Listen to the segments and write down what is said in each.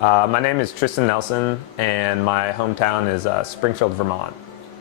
My name is Tristan Nelson, and my hometown is Springfield, Vermont.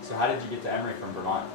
So how did you get to Emory from Vermont?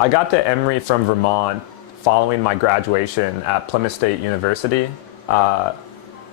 I got to Emory from Vermont following my graduation at Plymouth State University. I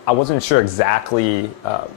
wasn't sure exactly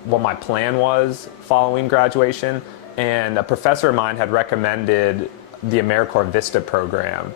what my plan was following graduation, and a professor of mine had recommended the AmeriCorps Vista program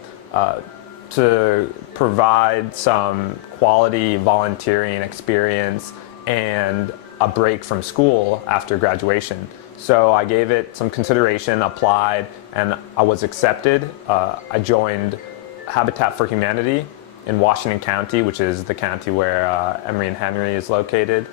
to provide some quality volunteering experience and a break from school after graduation. So I gave it some consideration, applied, and I was accepted. I joined Habitat for Humanity in Washington County, which is the county where Emory and Henry is located.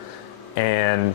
And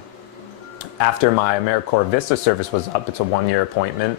after my AmeriCorps Vista service was up, it's a one-year appointment,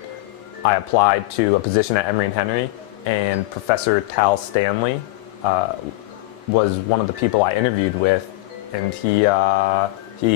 I applied to a position at Emory and Henry, and Professor Tal Stanley was one of the people I interviewed with, and he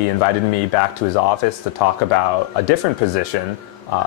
invited me back to his office to talk about a different position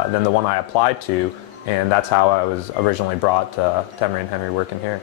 than the one I applied to, and that's how I was originally brought to Emory and Henry working here.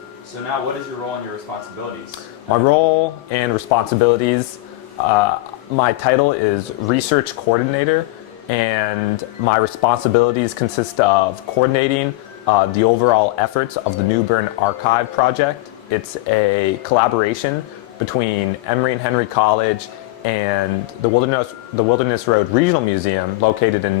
So now what is your role and your responsibilities? My role and responsibilities, my title is Research Coordinator, and my responsibilities consist of coordinating the overall efforts of the Newbern Archive Project. It's a collaboration between Emory and Henry College and the Wilderness Road Regional Museum located in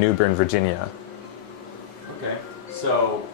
Newbern, Virginia. Okay, so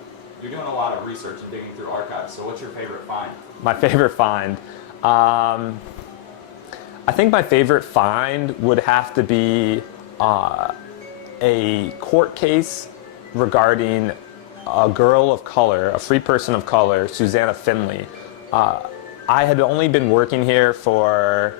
you're doing a lot of research and digging through archives, so what's your favorite find? My favorite find? I think my favorite find would have to be a court case regarding a girl of color, a free person of color, Susanna Finley. I had only been working here for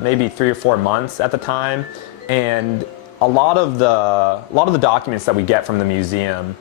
maybe 3 or 4 months at the time, and a lot of the documents that we get from the museum,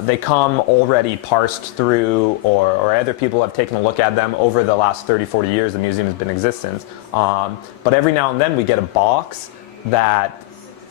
they come already parsed through, or other people have taken a look at them over the last 30, 40 years the museum has been in existence. But every now and then we get a box that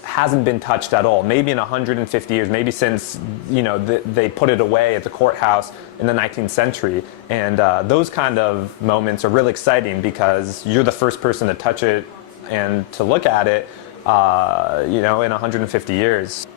hasn't been touched at all, maybe in 150 years, maybe since they put it away at the courthouse in the 19th century. And those kind of moments are really exciting because you're the first person to touch it and to look at it in 150 years.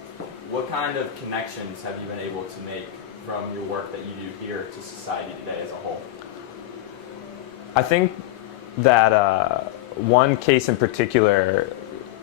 What kind of connections have you been able to make from your work that you do here to society today as a whole? I think that one case in particular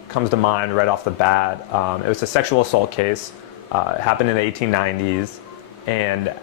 comes to mind right off the bat. It was a sexual assault case. It happened in the 1890s, and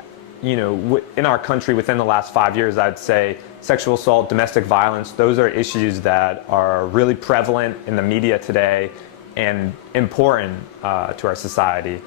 in our country within the last 5 years, I'd say sexual assault, domestic violence, those are issues that are really prevalent in the media today and important to our society.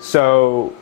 So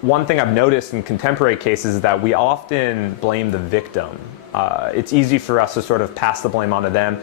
one thing I've noticed in contemporary cases is that we often blame the victim. It's easy for us to sort of pass the blame onto them.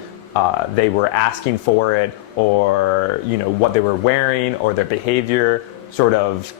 They were asking for it, or what they were wearing or their behavior sort of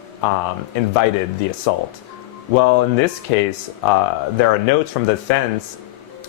invited the assault. Well, in this case, there are notes from the defense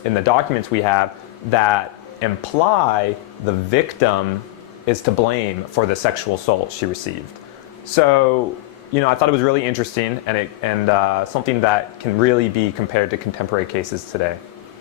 in the documents we have that imply the victim is to blame for the sexual assault she received. So, I thought it was really interesting and something that can really be compared to contemporary cases today.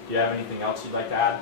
Do you have anything else you'd like to add?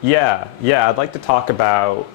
Yeah, I'd like to talk about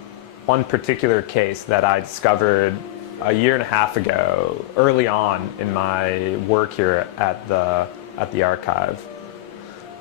one particular case that I discovered a year and a half ago, early on in my work here at the archive.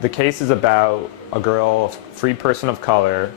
The case is about a girl, a free person of color,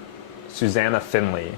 Susanna Finley.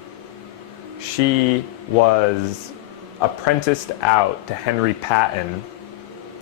She was apprenticed out to Henry Patton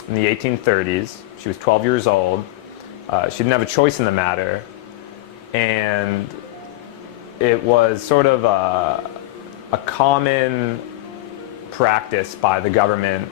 in the 1830s. She was 12 years old. She didn't have a choice in the matter. And it was sort of a common practice by the government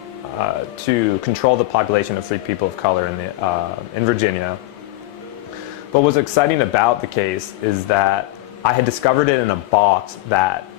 to control the population of free people of color in Virginia. But what's exciting about the case is that I had discovered it in a box that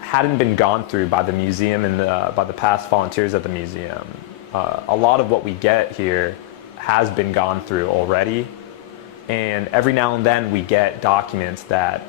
hadn't been gone through by the museum and by the past volunteers at the museum. A lot of what we get here has been gone through already. And every now and then we get documents that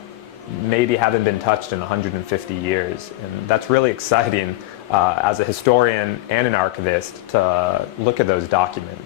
maybe haven't been touched in 150 years. And that's really exciting as a historian and an archivist to look at those documents.